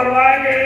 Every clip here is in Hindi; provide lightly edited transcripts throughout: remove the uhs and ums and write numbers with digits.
हरवाएंगे।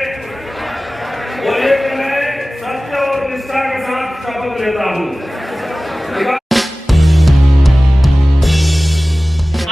बोलिए कि मैं सत्य और निष्ठा के साथ शपथ लेता हूँ।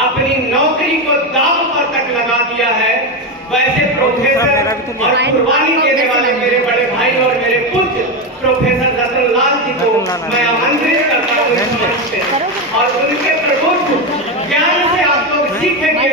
अपनी नौकरी को दांव पर तक लगा दिया है, वैसे प्रोफेसर और कुर्बानी देने वाले मेरे बड़े भाई और मेरे पुत्र प्रोफेसर रतनलाल जी को मैं आमंत्रित करता हूँ इस मंच पे, और उनके प्रबुद्ध ज्ञान से आप लोग सीखेंगे।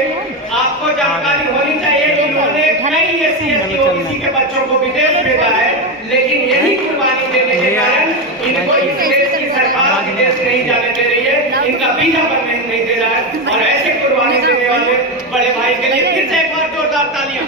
आपको जानकारी होनी चाहिए कि उन्होंने कई SC/ST OBC के बच्चों को विदेश भेजा है, लेकिन यही कुर्बानी देने के कारण इनको इस देश की सरकार विदेश नहीं जाने दे रही है, इनका वीजा बनने नहीं दे रहा है। और ऐसे कुर्बानी देने वाले बड़े भाई के लिए फिर से एक बार जोरदार तालियां।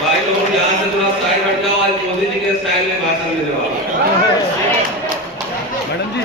भाई लोग यहाँ से थोड़ा साइड हट जाओ, आज मोदी जी के स्टाइल में भाषण देने वाला। मैडम जी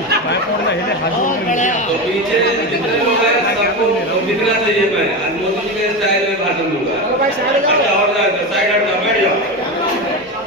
तो पीछे जितने लोग हैं सबको दिखना चाहिए। मैं आज मोदी जी के स्टाइल में भाषण दूंगा। अच्छा और साइड हट जाओ, बैठ जाओ।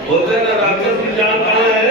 बोलते ना राक्षस की जान कहाँ है,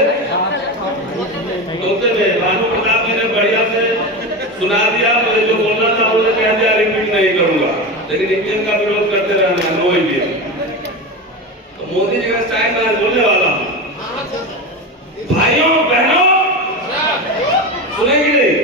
बोलते में भानु प्रताप जी ने बढ़िया से सुना दिया। मुझे जो बोलना था उन्होंने कह दिया, रिपीट नहीं करूंगा, लेकिन ईवीएम का विरोध करते रहना, नो ईवीएम। तो मोदी जी का स्टाइल में बोलने वाला हूँ। भाइयों बहनों सुनेंगे नहीं,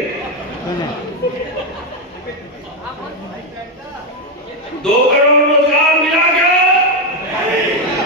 2 करोड़ रोजगार मिला क्या?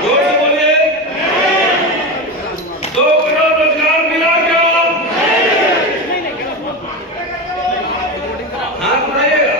जोर से बोलिए, 2 करोड़ रोजगार मिला क्या? हाथ उठाइएगा।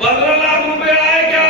15 लाख रुपए आए क्या?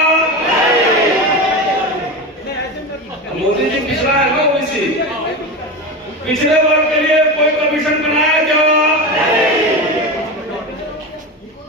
मोदी जी पिछड़ा है ना ओबीसी, पिछड़े वर्ग के लिए कोई कमीशन बनाया क्या?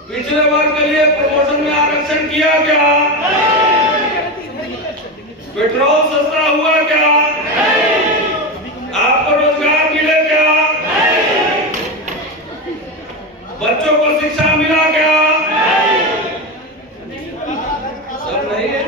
पिछड़े वर्ग के लिए प्रमोशन में आरक्षण किया क्या? पेट्रोल सस्ता हुआ क्या? आपको रोजगार मिले क्या? बच्चों को शिक्षा मिला क्या? सब नहीं है।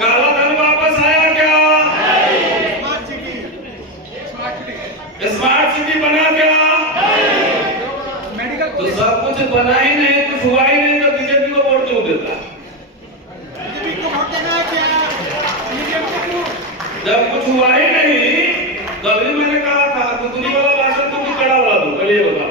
काला धन वापस आया क्या? स्मार्ट सिटी बना क्या? तो सब कुछ बना ही नहीं, कुछ हुआ ही नहीं, तो बीजेपी को वोट क्यों देता? जब कुछ हुआ ही नहीं, कभी मैंने कहा था दुगनी वाला भाषण तो कड़ा वाला दो, कल ये बता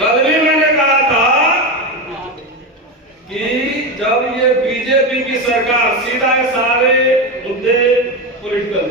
कल भी मैंने कहा था कि जब ये बीजेपी की सरकार सीधा सारे मुद्दे पॉलिटिकल,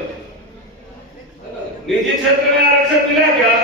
निजी क्षेत्र में आरक्षण मिला क्या?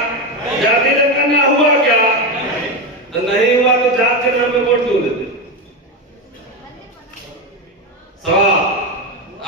जाति जनगणना हुआ क्या? तो नहीं हुआ तो जात के नाम पे वोट क्यों देते?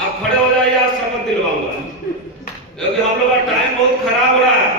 आप खड़े हो जाइए, आज शपथ दिलवाऊंगा, क्योंकि हम लोग का टाइम बहुत खराब रहा है।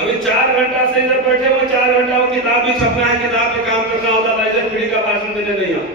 अभी 4 घंटा से इधर बैठे हुए, 4 घंटा में किताब भी छपना है, किताब पे काम करना होता था, इधर पीढ़ी का भाषण देने नहीं आता।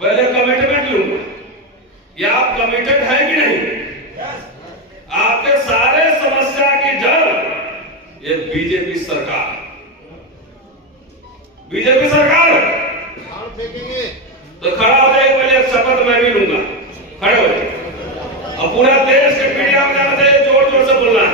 पहले कमिटमेंट लूंगा, या आप कमिटेड है कि नहीं? आपके सारे समस्या की जड़ ये बीजेपी सरकार, बीजेपी सरकार। तो खड़ा हो जाए, पहले शपथ मैं भी लूंगा, खड़े हो जाए। अब पूरा देश के मीडिया में जाना चाहिए, जोर जोर से बोलना है,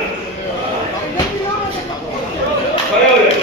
खड़े हो जाए।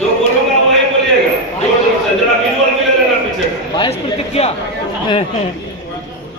जो बोलूंगा वही बोलिएगा, जोर जोर से, जरा विजुअल भी ले लेना पीछे। 22 प्रतिज्ञा।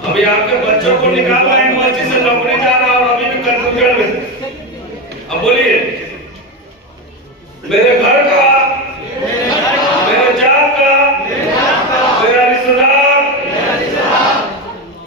अभी आपके बच्चों को निकाला यूनिवर्सिटी से, नौकरी जा रहा और अभी भी कंफ्यूजन में। अब बोलिए, मेरे घर का, मेरे जात का, मेरा रिश्तेदार,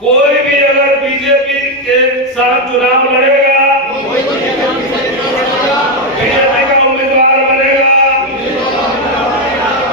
कोई भी अगर बीजेपी के साथ चुनाव लड़ेगा, बीजेपी का उम्मीदवार बनेगा,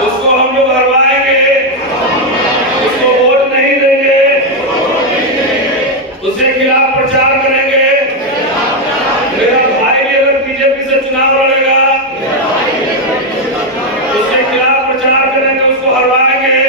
उसको हम लोग हरवाएंगे, उसको वोट नहीं देंगे, उसके खिलाफ प्रचार करेंगे। मेरा भाई भी अगर बीजेपी से चुनाव लड़ेगा, उसके खिलाफ प्रचार करेंगे, उसको हरवाएंगे।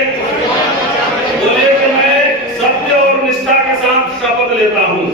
बोलिए कि मैं सत्य और निष्ठा के साथ शपथ लेता हूँ।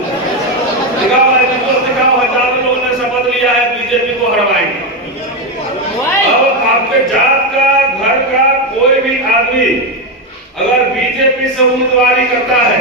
दिखाओ है, दिखाओ, हजारों लोगों ने शपथ लिया है, बीजेपी को हरवाएंगे। अब आपके जात का, घर का कोई भी आदमी अगर बीजेपी से उम्मीदवारी करता है,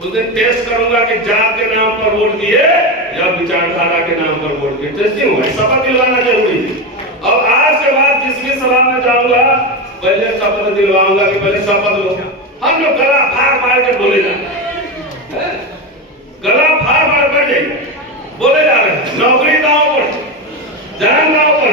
उस दिन टेस्ट करूंगा कि जात के नाम पर वोट दिए या विचारधारा के नाम पर वोट दिए। इंटरेस्टिंग हुआ, शपथ दिलवाना जरूरी है। और आज के बाद जिस भी सभा में जाऊंगा पहले शपथ दिलवाऊंगा कि पहले शपथ लो। हम लोग गला फाड़ के बोले जा रहे हैं, गला फाड़ कर बोले जा रहे हैं, नौकरी दांव पर, जान दांव पर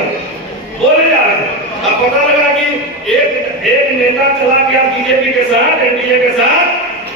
बोले जा रहे हैं। अब पता लगा कि एक नेता चला गया बीजेपी के साथ, एनडीए के साथ,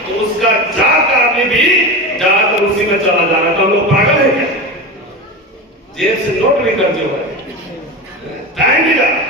तो उसका जात आदमी भी ज्यादातर उसी में चला जा रहा है। तो हम लोग पागल है क्या? जेब से नोट भी कर जो है टाइम भी लगा,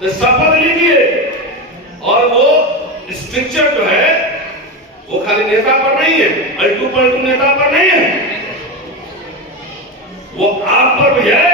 तो शपथ लीजिए। और वो स्ट्रक्चर जो है वो खाली नेता पर नहीं है, अल्टू पलटू नेता पर नहीं है, वो आप पर भी है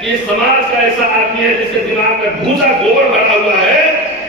कि समाज का ऐसा आदमी है जिसके दिमाग में भूसा गोबर भरा हुआ है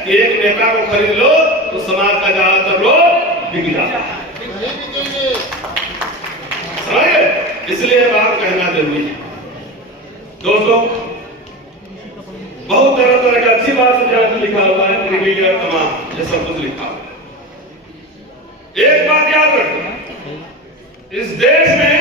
कि एक नेता को खरीद लो तो समाज का ज्यादातर लोग बिक जाता है। समझे? इसलिए बात कहना जरूरी है दोस्तों। बहुत तरह तरह की अच्छी बात से लिखा हुआ है, प्रिविलेज तमाम ये सब कुछ लिखा हुआ है। एक बात याद रखो, इस देश में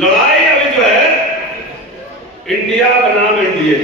लड़ाई अभी जो है इंडिया बनाम एनडीए,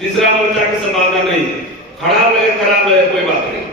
तीसरा मोर्चा की संभावना नहीं है। खराब लगे कोई बात नहीं,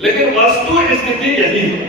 लेकिन वस्तु स्थिति यही है।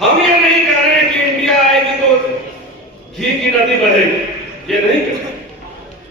हम ये नहीं कह रहे कि इंडिया आएगी तो घी की नदी बहेगी, ये नहीं कह रहे,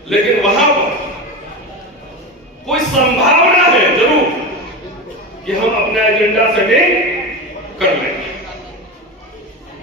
लेकिन वहां पर कोई संभावना है जरूर कि हम अपना एजेंडा सेटिंग कर लेंगे।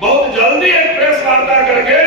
बहुत जल्दी एक प्रेस वार्ता करके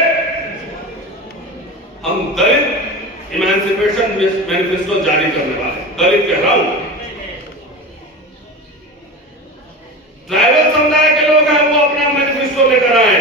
हम दलित इमेंसिपेशन मैनिफेस्टो जारी करने वाले। दलित कह रहा हूं, ट्राइबल समुदाय के लोग हैं वो अपना मैनिफेस्टो लेकर आए,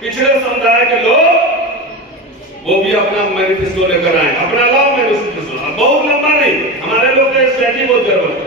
पिछड़े समुदाय के लोग वो भी अपना मैनिफेस्टो लेकर आए, अपना लाओ मैनिफेस्टो। बहुत लंबा नहीं, हमारे लोग का स्ट्रेटजी बहुत गड़बड़ है।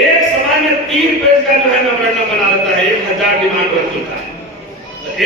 एक समय में 3 पेज का जो है मेमोरेंडम बना लेता है, 1000 डिमांड रख देता है।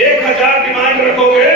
1000 डिमांड रखोगे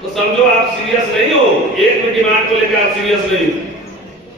तो समझो आप सीरियस नहीं हो, एक भी डिमांड को लेकर आप सीरियस नहीं हो।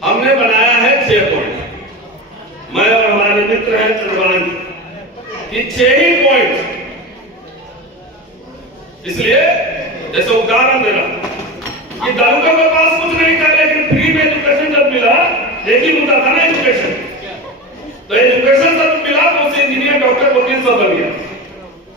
हमने बनाया है 6 पॉइंट, मैं और हमारे मित्र हैं चंद्रबान की 6 ही पॉइंट। इसलिए जैसे उदाहरण दे रहा कि दलितों के पास कुछ नहीं था, लेकिन फ्री में एजुकेशन जब मिला, एक ही मुद्दा था ना एजुकेशन, तो एजुकेशन जब मिला तो उसे इंजीनियर डॉक्टर वकील सब बन गया,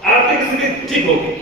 आर्थिक स्थिति ठीक हो गई।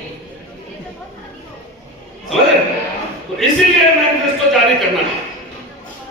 समझे? तो इसीलिए मैनिफेस्टो जारी करना है,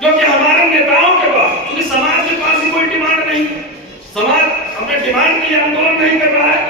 क्योंकि हमारे नेताओं के पास, क्योंकि समाज के पास ही कोई डिमांड नहीं, समाज अपने डिमांड की आंदोलन नहीं कर रहा है,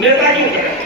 नेता क्यों करे?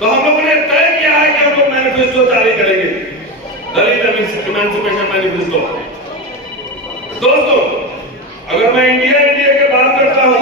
तो हम लोगों ने तय किया है कि हम लोग मैनिफेस्टो जारी करेंगे, दलित इमेंसिपेशन मैनिफेस्टो। दोस्तों, अगर मैं इंडिया की बात करता हूं,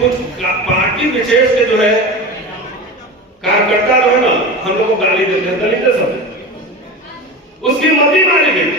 कुछ पार्टी विशेष के जो है कार्यकर्ता जो है ना, हम लोग को गाली देते हैं, दलित सब उसकी मती मारी गई।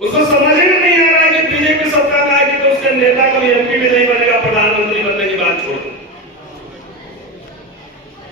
उसको समझ ही नहीं आ रहा है कि बीजेपी सत्ता में आएगी तो उसके नेता कभी एमपी भी नहीं बनेगा, प्रधानमंत्री बनने की बात छोड़।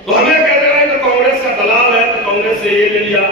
तो हमें कहते हैं कि कांग्रेस का दलाल है तो कांग्रेस से ये ले लिया।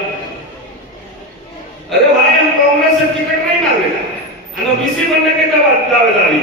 अरे भाई, हम कांग्रेस से टिकट नहीं मांगने जा रहे हैं, बीसी बनने की दावेदारी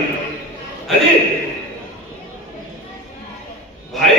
है जी। भाई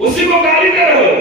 उसी को गाली दे रहे हो,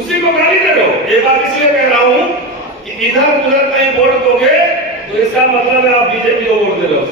उसी को गाली दे रहे हो। एक बात इसलिए कह रहा हूं कि इधर उधर कहीं वोट दोगे तो इसका मतलब है आप बीजेपी को वोट दे रहे हो।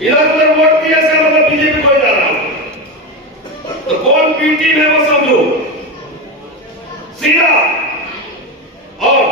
इधर उधर वोट दिया इसका मतलब बीजेपी को जा रहा हूं। तो कौन बी टीम है वो समझो सीधा, और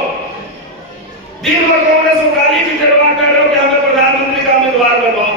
दिन भर कांग्रेस को गाली की जरवा कर रहे हो कि हमें प्रधानमंत्री का उम्मीदवार बनवाओ,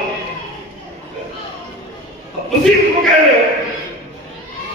उसी को कह रहे हो।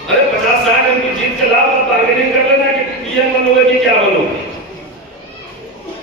अरे 50-60 एमपी जीत के लाभ बार्गेनिंग कर लेना कि पीएम बनोगे कि क्या बनोगे।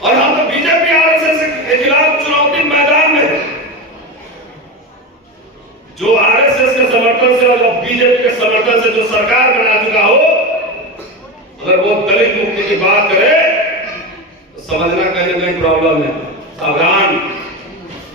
और हम तो बीजेपी आरएसएस के खिलाफ चुनौती मैदान में है। जो आरएसएस के समर्थन से और बीजेपी के समर्थन से जो सरकार बना चुका हो, अगर वो दलित मुक्ति की बात करे तो समझना कहीं ना कहीं प्रॉब्लम है। सावधान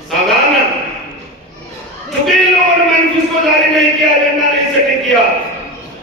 सावधान। चूंकि लोगों ने मैनिफेस्टो जारी नहीं किया, एजेंडा नहीं सेटिंग किया,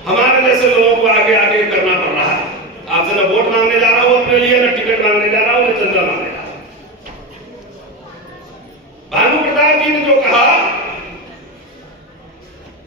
हमारे जैसे लोगों को आगे आगे करना पड़ रहा है। आपसे ना वोट मांगने जा रहा हूं अपने लिए, ना टिकट मांगने जा रहा हूं, ना चंदा मांगने जा रहा हूं। भानु प्रताप जी ने जो कहा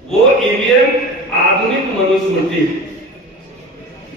वो ईवीएम आधुनिक मनुस्मृति है।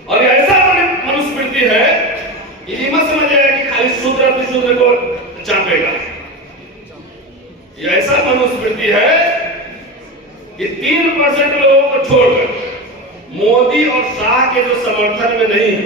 और ऐसा मनुस्मृति है कि ये मत समझिएगा कि खाली शूद्र अतिशूद्र को चापेगा। ये ऐसा मनुस्मृति है कि 3% लोगों को छोड़कर, मोदी और शाह के जो समर्थन में नहीं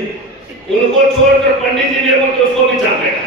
उनको छोड़कर, पंडित जी भी बोलते उसको भी चापेगा,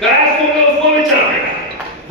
कास्ट होगा उसको भी चापेगा,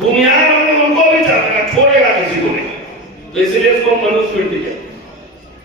भूमिहार होगा उनको भी चापेगा, छोड़ेगा किसी को नहीं। तो इसलिए इसको मनुस्मृति कहते हैं।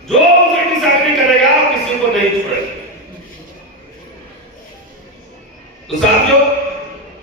जो उसे डिसाइड करेगा किसी को नहीं छोड़ेगा। तो साथियों,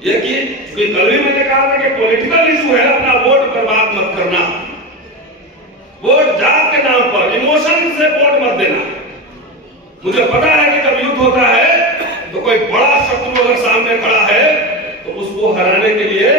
ये कि कल भी मैंने कहा था कि पॉलिटिकल इशू है, अपना वोट बर्बाद मत करना। वोट जात के नाम पर इमोशन से वोट मत देना। मुझे पता है कि जब युद्ध होता है तो कोई बड़ा शत्रु अगर सामने खड़ा है तो उसको हराने के लिए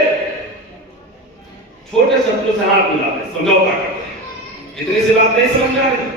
छोटे शत्रु से हाथ मिलाते, समझौता करते हैं। इतनी सी बात नहीं समझ आ रही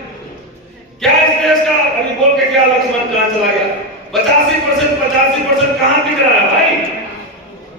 क्या? इस देश का अभी बोल के क्या लक्ष्मण कहां चला गया? 85% कहां दिख रहा है भाई?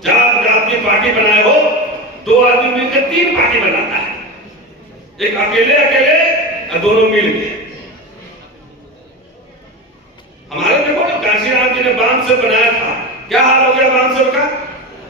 जात जात की पार्टी बनाए हो, 2 आदमी मिलकर 3 पार्टी बनाता है, एक अकेले और दोनों मिल के। हमारे देखो ना, काशीराम जी ने बांध से बनाया था, क्या हाल हो गया बांध से का?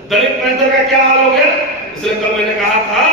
दलित पैंथर का क्या हाल हो गया? इसलिए कल मैंने कहा था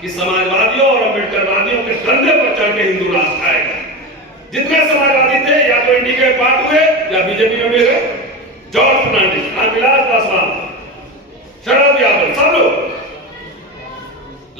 कि समाजवादियों और अम्बेडकरवादियों के कंधे पर चढ़ के हिंदू राष्ट्र आएगा। जितने समाजवादी थे या तो इंडी के पार्ट हुए या बीजेपी में मिल गए। जॉर्ज फर्नांडिस, रामविलास पासवान, शरद यादव, सब लोग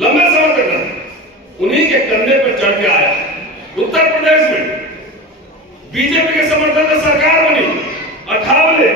लंबे समय तक उन्हीं के कंधे पर चढ़ के आया। उत्तर प्रदेश में बीजेपी के समर्थन में सरकार बनी, 58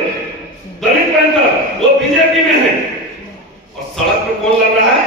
दलित पैंथर वो बीजेपी में है। और सड़क पर कौन लड़ रहा है?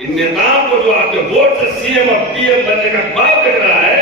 इन नेताओं को जो आपके वोट से सीएम और पीएम बनने का ख्वाब देख रहा है,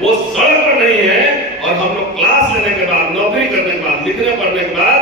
वो सड़क पर नहीं है। और हम लोग क्लास लेने के बाद, नौकरी करने के बाद, लिखने पढ़ने के बाद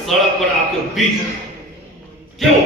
सड़क पर आपके बीच। क्यों?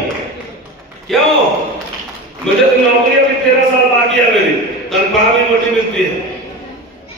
मुझे तो नौकरी अभी 13 साल बाकी है, मेरी तनख्वाह भी मोटी मिलती है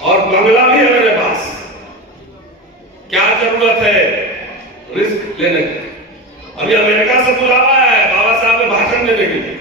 और बंगला भी है मेरे पास। क्या जरूरत है रिस्क लेने की? अभी अमेरिका से बुलावा है बाबा साहब में भाषण देने के लिए।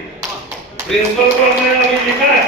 प्रिंसिपल को हमने अभी लिखा है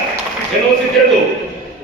एनओसी दे दो,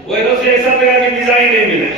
वो एनओसी ऐसा देगा कि वीजा ही नहीं मिले।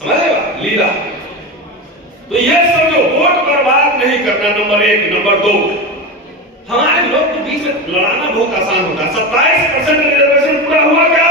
समझेगा लीला? तो ये समझो, वोट बर्बाद नहीं करना, नंबर 1। नंबर 2, हमारे लोग के बीच में लड़ाना बहुत आसान होता है। 27% रिजर्वेशन पूरा हुआ क्या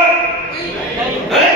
है?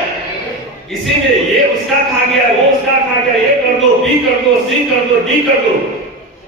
इसी में ये उसका खा गया, वो उसका खा गया, ये कर दो, बी कर दो, सी कर दो, डी कर दो,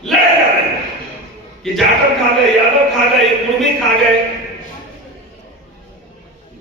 लड़ जा रहे हैं कि जाटव खा गए, यादव खा गए, कुर्मी खा गए।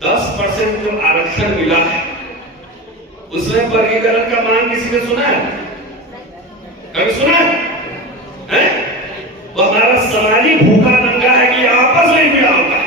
10% जो आरक्षण मिला है उसमें वर्गीकरण का मांग किसी ने सुना है? कभी सुना है? तो हमारा समाजी भूखा दंगा है कि आपस में मिला होता है।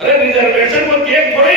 अरे रिजर्वेशन को केक थोड़ी,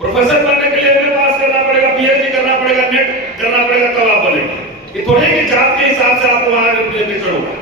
प्रोफेसर बनने के लिए एमए पास करना पड़ेगा, पीएचडी करना पड़ेगा, नेट करना पड़ेगा, तब आप बनेंगे। ये थोड़ी कि जात के हिसाब से आपको वहां रिप्रेजेंटेशन होगा।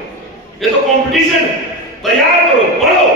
ये तो कंपटीशन है। तैयार करो, पढ़ो,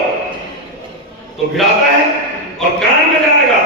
तो भिड़ाता है और कान में जाएगा।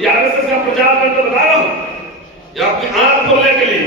ये आरएसएस का प्रचार मैं तो बता रहा हूं, ये आपकी आंख खोलने के लिए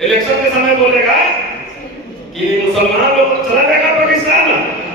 इलेक्शन के समय बोलेगा कि मुसलमान लोग चला जाएगा पाकिस्तान,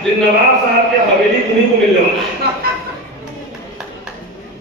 जिन नवाब साहब के हवेली तुम्ही को मिल जाएगा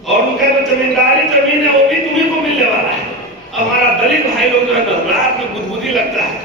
और उनका जो जमींदारी जमीन है वो भी तुम्ही को मिलने वाला है। हमारा दलित भाई लोग जो है ना, रात में गुदगुदी लगता है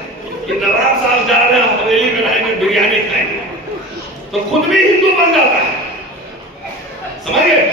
कि नवाब साहब जा रहे हैं, हवेली में रहेंगे, बिरयानी खाएंगे, तो खुद भी हिंदू बन जाता है। समझ गए?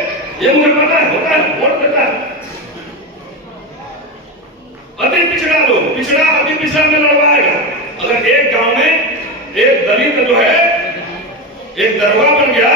ये मुझे पता है, होता है, वोट देता है। अति पिछड़ा लोग, पिछड़ा अति पिछड़ा में लड़वाएगा। अगर एक गांव में एक दलित जो है एक दरगाह बन गया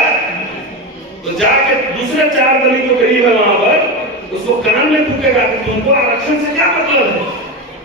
तो जाके दूसरे 4 दलित जो गरीब है वहां पर उसको कान में फूकेगा कि तुमको आरक्षण से क्या मतलब है?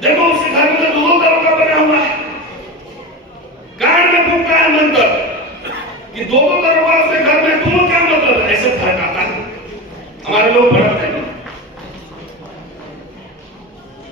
देखो उसके घर में तो 2 दरगाह बना हुआ है, कान में फूकता है मंत्र कि 2 दरगाह से घर में तुम क्या मतलब है? ऐसे भड़काता है। हमारे लोग भड़कते हैं,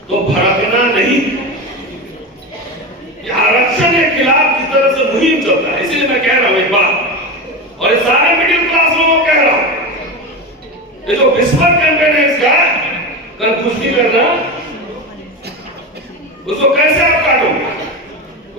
तो भड़कना नहीं। आरक्षण के खिलाफ जिस तरह से मुहिम चलता है, इसलिए मैं कह रहा हूं एक बात, और ये सारे मिडिल क्लास लोगों को कह रहा हूं, ये जो विस्फोट कैंपेन है इसका कल पुष्टि करना, उसको कैसे आप काटोगे?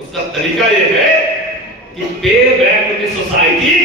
उसका तरीका ये है कि पे बैक टू द सोसाइटी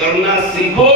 करना सीखो।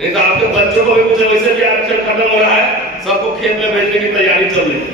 नहीं तो आपके बच्चों को भी कुछ वैसे भी आरक्षण खत्म हो रहा है, सबको खेत में भेजने की तैयारी चल रही है।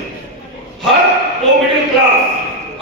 हर वो मिडिल क्लास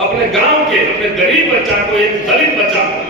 अपने गांव के अपने गरीब बच्चा को, एक दलित बच्चा को,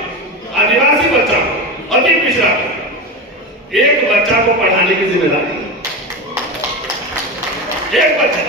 आदिवासी बच्चा को, अति पिछड़ा को, एक बच्चा को पढ़ाने की जिम्मेदारी, एक बच्चा।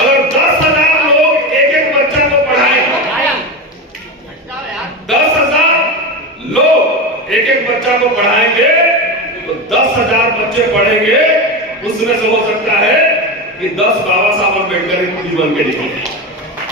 अगर 10,000 लोग एक एक बच्चा को पढ़ाएं, 10,000 लोग एक एक बच्चा को पढ़ाएंगे तो 10,000 बच्चे पढ़ेंगे। उसमें से हो सकता है कि 10 बाबा साहब अम्बेडकर जीवन के लिए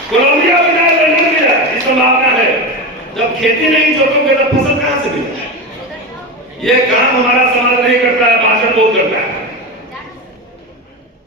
कोलंबिया में जाए, लंदन में जाए, इस संभावना है। जब खेती नहीं जोतोगे तो फसल कहां से मिलेगी? ये काम हमारा समाज नहीं करता है, भाषण बहुत करता है।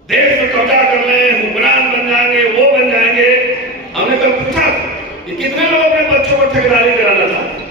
देश में कब्जा कर ले, हुक्मरान बन जाएंगे, वो बन जाएंगे। हमने कल पूछा कि कितने लोग अपने बच्चों को ठेकेदारी कराना चाहते,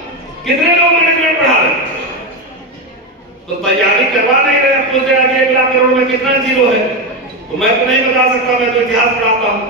कितने लोग मैनेजमेंट पढ़ा रहे, तो तैयारी करवा नहीं रहे। अब पूछते हैं 1 लाख करोड़ में कितना जीरो है, तो मैं तो नहीं बता सकता, मैं तो इतिहास पढ़ाता हूं।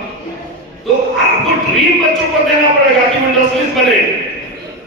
तो आपको ड्रीम बच्चों को देना पड़ेगा कि वो इंडस्ट्रीज बने,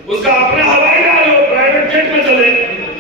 उसका अपना हवाई जहाज हो, प्राइवेट जेट में चले।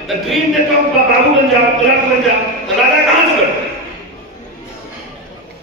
तो ड्रीम में तो बाबू बन जा, क्लर्क बन जा, तो राजा कहां से बने?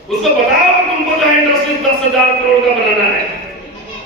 उसको बताओ कि तुमको जो इंडस्ट्री 10,000 करोड़ का बनाना है,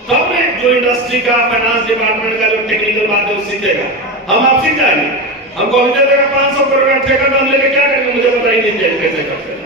तब में जो इंडस्ट्री का, फाइनेंस डिपार्टमेंट का जो टेक्निकल बात है वो सीखेगा। हम आप सीख जाएंगे। हमको अभी दे देगा 500 करोड़ का ठेका, तो हम लेके क्या करेंगे? मुझे पता ही नहीं कैसे करते हैं।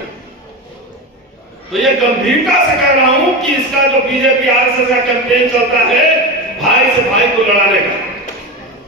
तो ये गंभीरता से कह रहा हूं कि इसका जो बीजेपी आरएसएस का कैंपेन चलता है भाई से भाई को लड़ाने का,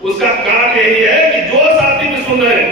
उसका कारण यही है कि जो साथी भी सुन रहे हैं,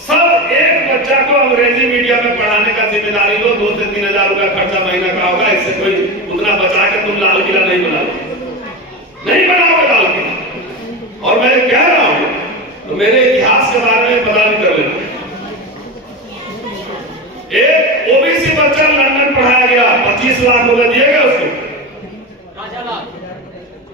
सब एक बच्चा को अंग्रेजी मीडियम में पढ़ाने का जिम्मेदारी लो। 2 से 3 हजार रुपया खर्चा महीना का होगा। इससे कोई उतना बचा के तुम लाल किला नहीं बनाओगे लाल किला। और मैं कह रहा हूं तो मेरे इतिहास के बारे में पता भी कर लेना। एक ओबीसी बच्चा लंदन पढ़ाया गया, 25 लाख रुपए दिए गए उसको।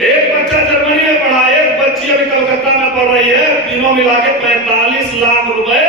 एक बच्चा जर्मनी में पढ़ा, एक बच्ची अभी कलकत्ता में पढ़ रही है। तीनों मिला के 45 लाख रुपए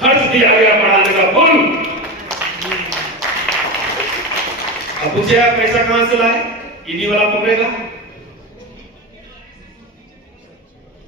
खर्च दिया गया पढ़ाने का कुल। अब पूछे आप पैसा कहां से लाए? ईडी वाला पकड़ेगा?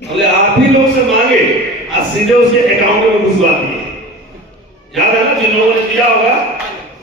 बोले आप ही लोग से मांगे, आज सीधे उसके अकाउंट में घुसवा दिए। याद है ना, जिन लोगों ने दिया होगा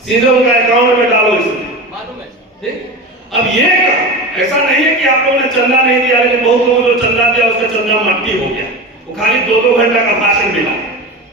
सीधे उनका अकाउंट में डालो इसमें। अब ये ऐसा नहीं है कि आप लोगों ने चंदा नहीं दिया, लेकिन बहुत लोगों ने चंदा दिया, उसका चंदा मट्टी हो गया। वो खाली 2-2 घंटा का भाषण मिला।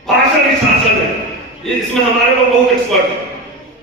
भाषण ही शासन है, इसमें हमारे लोग बहुत एक्सपर्ट हैं।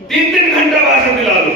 3-3 घंटा भाषण दिला दो,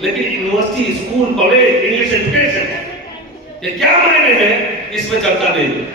लेकिन university, school, college, English education, ये क्या मायने हैं, इसमें चर्चा नहीं है।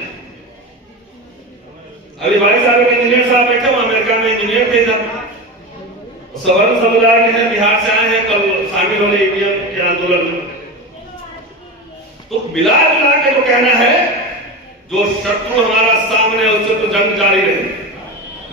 अभी भाई साहब इंजीनियर साहब बैठे हुए, अमेरिका में इंजीनियर थे, सवर्ण समुदाय के हैं, बिहार से आए हैं, कल शामिल होने ईवीएम के आंदोलन में। तो मिला जुला के जो कहना है, जो शत्रु हमारा सामने है उससे तो जंग जारी रहे,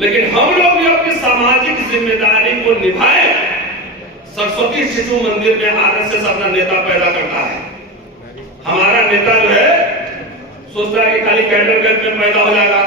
लेकिन हम लोग भी अपनी सामाजिक जिम्मेदारी को निभाएं। सरस्वती शिशु मंदिर में आरएसएस अपना नेता पैदा करता है। हमारा नेता जो है सोचता है कि खाली कैडर में पैदा हो जाएगा,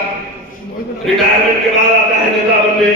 रिटायरमेंट के बाद आता है नेता बनने।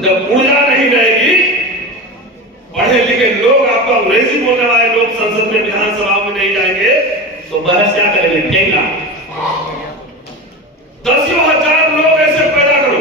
जब ऊर्जा नहीं रहेगी, पढ़े लिखे लोग, आपको अंग्रेजी बोलने वाले लोग संसद में, विधानसभा में नहीं जाएंगे, तो बहस क्या करेंगे? ठेंगा। 10,000 लोग ऐसे पैदा करो।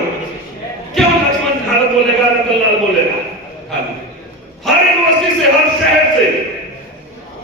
क्यों लक्ष्मण झाड़ बोलेगा, रतनलाल बोलेगा? हर यूनिवर्सिटी से, हर शहर से,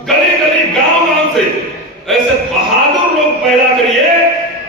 गली गली, गांव गांव से ऐसे बहादुर लोग पैदा करिए,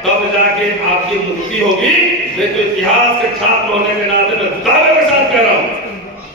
तब जाके आपकी मुक्ति होगी। नहीं तो इतिहास के छात्र होने के नाते मैं दावे के साथ कह रहा हूं,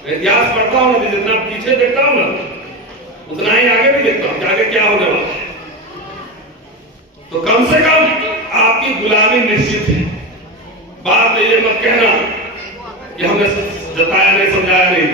इतिहास पढ़ता हूं ना, जितना पीछे देखता हूं ना, उतना ही आगे भी देखता हूं कि आगे क्या होने वाला। तो कम से कम आपकी गुलामी निश्चित है। बात ये मत कहना कि हमने जताया नहीं, समझाया नहीं।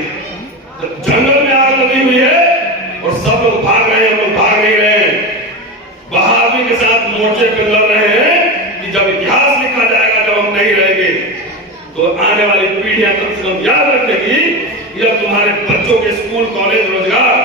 जंगल में आग लगी हुई है और सब लोग भाग रहे हैं, हम लोग भाग नहीं रहे हैं, बहादुरी के साथ मोर्चे पर लड़ रहे हैं कि जब इतिहास लिखा जाएगा, जब हम नहीं रहेंगे, तो आने वाली पीढ़ियां कम से कम याद रखेगी कि जब तुम्हारे बच्चों के स्कूल, कॉलेज, रोजगार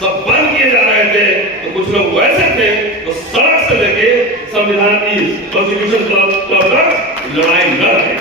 सब बंद किए जा रहे थे, तो कुछ लोग वैसे थे तो सड़क से लेके संविधान की कॉन्स्टिट्यूशन क्लब तक लड़ाई लड़ रहे।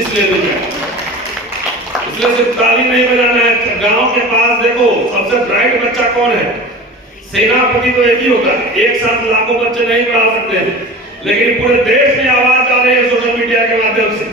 इसलिए सिर्फ ताली नहीं बजाना है। गांव के पास देखो, सबसे ब्राइट बच्चा कौन है? सेनापति तो एक ही होगा, एक साथ लाखों बच्चे नहीं पढ़ा सकते, लेकिन पूरे देश में आवाज आ रही है सोशल मीडिया के माध्यम से।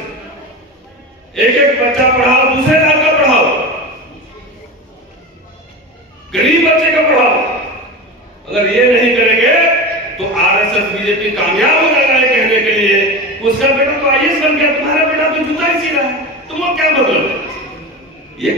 एक एक बच्चा पढ़ाओ, दूसरे लाख का पढ़ाओ, गरीब बच्चे का पढ़ाओ। अगर ये नहीं करेंगे तो आरएसएस बीजेपी कामयाब हो जाएगा ये कहने के लिए उसका बेटा तो आईएएस बन गया, तुम्हारा बेटा तो जूता ही सी रहा है, तुम्हारा क्या मतलब है?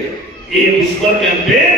ये उस पर कैंपेन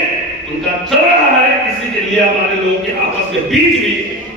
उनका चल रहा है। इसी के लिए हमारे लोगों के आपस के बीच भी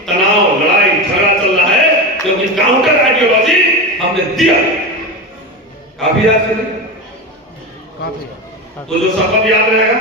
तनाव, लड़ाई, झगड़ा चल रहा है, क्योंकि काउंटर आइडियोलॉजी हमने दिया। काफी याद करिए, तो जो शपथ याद रहेगा।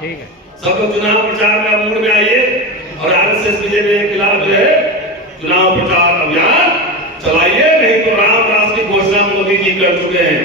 ठीक है, सब लोग चुनाव प्रचार में मूड में आइए और आरएसएस बीजेपी के खिलाफ जो है चुनाव प्रचार अभियान चलाइए, नहीं तो राम राज की घोषणा मोदी जी कर चुके हैं।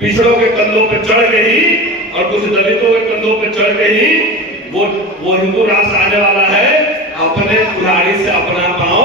पिछड़ों के कंधों पे चढ़ के ही और कुछ दलितों के कंधों पे चढ़ के ही वो हिंदू राष्ट्र आने वाला है। अपने कुल्हाड़ी से अपना पांव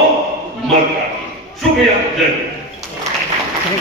मत काटिए। शुक्रिया, जय हिंद।